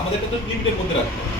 আমাদেরটা তো লিমিটের মধ্যে রাখতে হবে,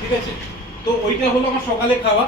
ঠিক আছে? তো ওইটা হলো আমার সকালে খাওয়া।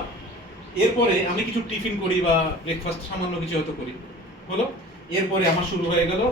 এরপরে আমি কিছু টিফিন করি বা ব্রেকফাস্ট সামান্য কিছু হয়তো করি, হলো। এরপরে আমার শুরু হয়ে গেল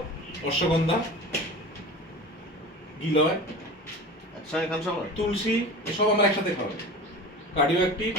অশ্বগন্ধা, গিলয়, একসঙ্গে খান সবাই? তুলসী, এসব আমার একসাথে খাওয়া। Cardio active,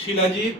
shilajit,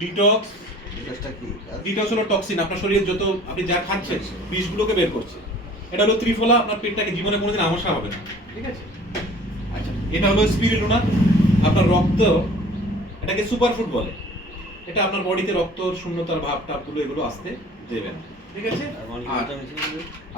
detox. ডিটেক্সটা কি? ডিটক্স হলো টক্সিন, আপনার শরীরে যত আপনি যা খাচ্ছেন বিষগুলোকে বের করছে। এটা হলো ত্রিফলা, আপনার পেটটাকে জীবনে কোনোদিন আমসা হবে না, ঠিক আছে? আচ্ছা, এটা হলো স্পিরুলিনা, আপনার রক্ত, এটাকে সুপারফুড বলে। এটা আপনার বডিতে রক্ত শূন্যতার ভাব টাপগুলো এগুলো আসতে দেবে না, ঠিক আছে?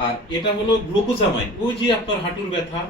আর এটা হলো গ্লুকোজামাইন, ওই যে আপনার হাঁটুর ব্যথা,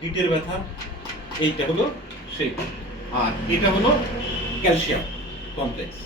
গিটের ব্যথা, এইটা হলো সেইটা। আর এটা হলো ক্যালসিয়াম কমপ্লেক্স।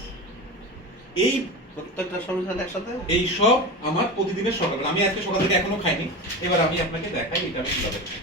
এই প্রত্যেকটা সবজি খান একসাথে? এই সব আমার প্রতিদিনের সকালবেলা। আমি আজকে সকাল থেকে এখনো খাইনি, এবার আমি আপনাকে দেখাই এটা আমি কিভাবে খাই।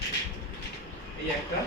এই একটা,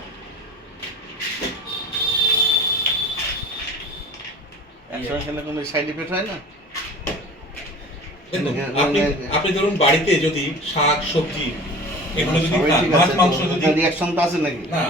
একসঙ্গে খেলে কোনো সাইড ইফেক্ট হয় না? আপনি ধরুন বাড়িতে যদি শাক সবজি এগুলো যদি খান, মাছ মাংস যদি রিঅ্যাকশন তো আছে নাকি? না,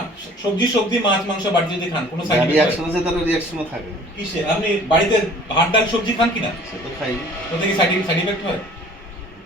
সবজি মাছ মাংস বাড়িতে যদি খান কোনো সাইড রিঅ্যাকশন আছে, তাহলে রিঅ্যাকশনও থাকে। কিসে? আপনি বাড়িতে ভাত ডাল সবজি খান কিনা? সে তো খাই। ওটা কি সাইড ইফেক্ট হয়?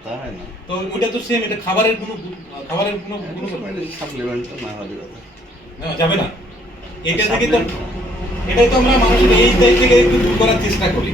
তা হয় না। তো ওটা তো সেম, এটা খাবারের কোনো সাপ্লিমেন্ট তো না হলে কথা না যাবে না। এটা থেকে তো এটাই তো আমরা মানুষের এই দিক থেকে একটু দূর করার চেষ্টা করি।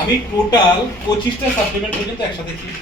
আমি টোটাল 25টা সাপ্লিমেন্ট পর্যন্ত একসাথে খেয়ে,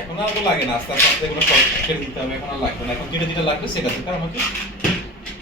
এখন আর তো লাগে না, আস্তে আস্তে এগুলো সব ছেড়ে দিতে হবে, এখন আর লাগবে না। এখন যেটা যেটা লাগবে সেটা দরকার আমাকে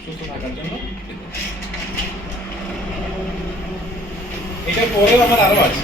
সুস্থ থাকার জন্য খেতে হবে। এটার পরেও আমার আরো আছে।